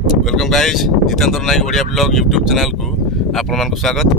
Welcome guys Jitendra नायक Odia blog YouTube channel को आपण मानक स्वागत।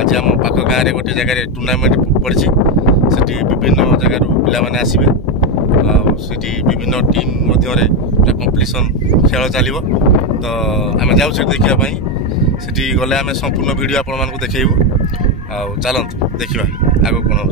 आज आम पाख गाँव में गोटे जगह टूर्नामेंट पड़ी से विभिन्न जगार पिला माने आसबे से विभिन्न टीम मध्य कॉम्पिटिशन खेल चलो तो आम जाऊ देखापी से गले आम संपूर्ण वीडियो आपण मानक देखू आ चलत देखा आग कौन हो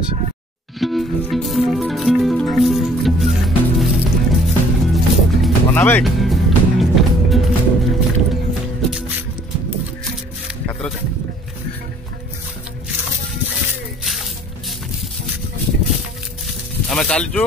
बना भाई आम चलीचु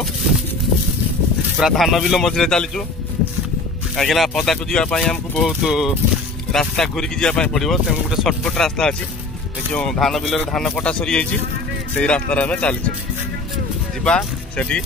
पूरा धान बिल मझे चलीचु कहीं पदा को जावाई आमको बहुत रास्ता घूरिकी जावाई पड़ो तेणु गोटे सर्टकट रास्ता अच्छी जो धान बिल धान कटा सरी से रास्तार आम चलीचु जा से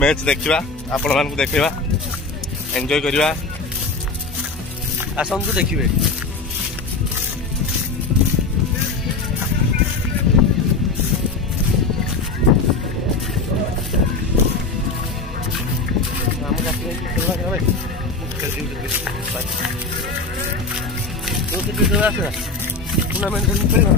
मैच देखा आपण मानक देखा एंजॉय करवा आसतु देखिए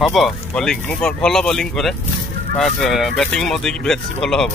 हम बॉलिंग भल बॉलिंग करे बैटिंग मत बेसी भल हम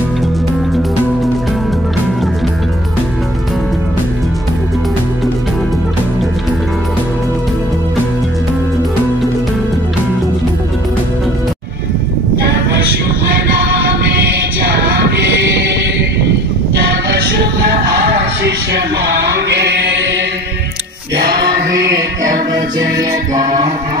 जय गाथा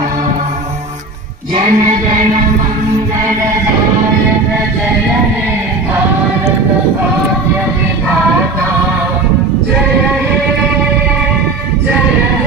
जन गण मंगल दायक जय हे भारत भाग्य विधाता जय हे जय हे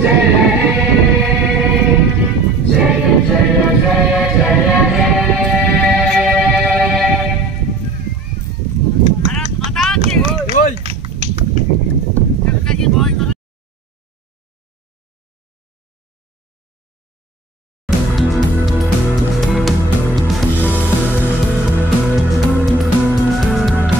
जय हे जय जय जय जय हे भारत माता की जय।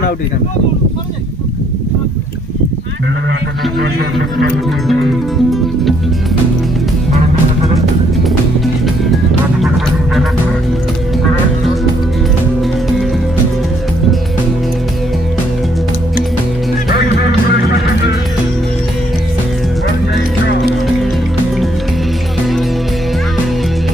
ना आउट हिसाब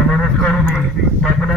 अनुरोध करूँ पटना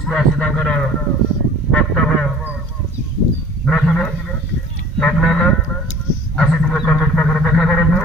सियासीदार वक्तव्य रखिए पटना आसी कमिटी पाखे देखा करूँ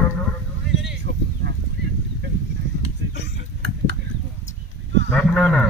पटना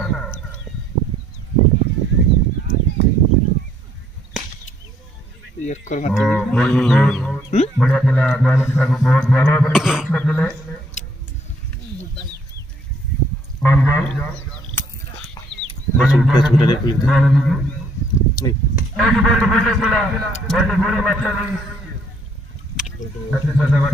बढ़िया थिला बहुत भल भाव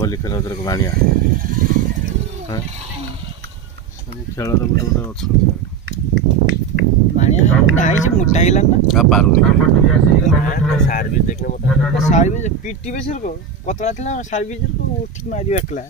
भली खेल बाणिया खेल मोटा सार्विस पीटी बेसर को पतला थिला सार्विस को ठीक मारियो एकला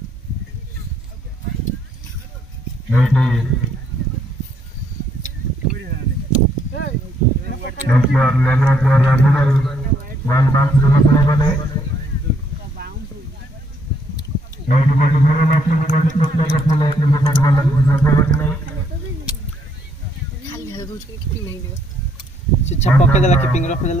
छप्पा देला कीपिंग रख देला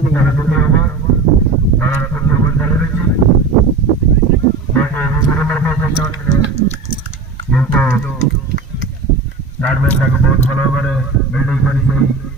बहुत भल भाव बिल्डिंग कर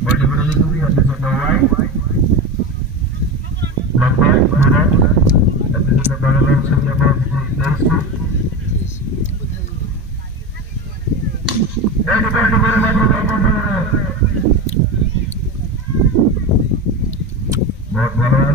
बड़ी बड़ी बहुत भल भाव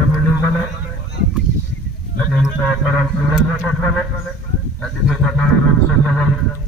बिल्डिंग कले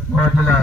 पहुंचला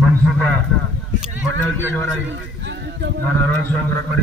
मनसुका होटेल के द्वारा रोज संग्रह कर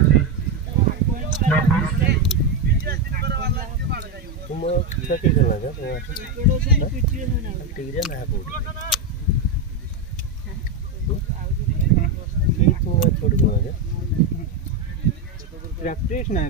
प्रैक्टिस नहीं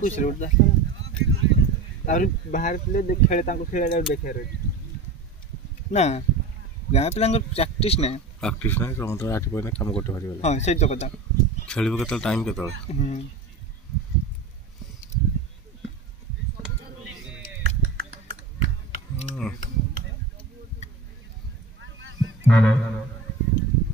खुश रोड बाहर पिले खेले खेल देखे ना गाँ पिला प्रैक्टिस ना समस्त आठ पॉइंट काम करते पारे हाँ से तो कथा खेल के टाइम के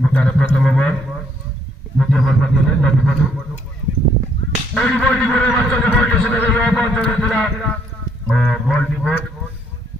भूटान प्रथम बल द्वितीय बल पकड़े नदी पटू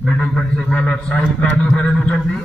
बिल्डिंग पर से बॉलर साहिल कादू करे नुचंदी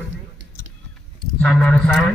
सामने साहिल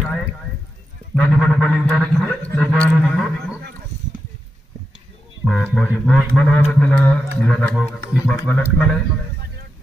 नदी पटू बॉलिंग जा रही है से बॉल निको बॉडी बहुत बड़ा बेला निराला को कीपर गलत करे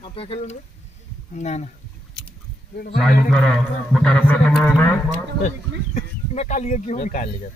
आपे खेलो ना ना साहिल करो भूटान प्रथम ओवर मैं कालिया क्यों कालिया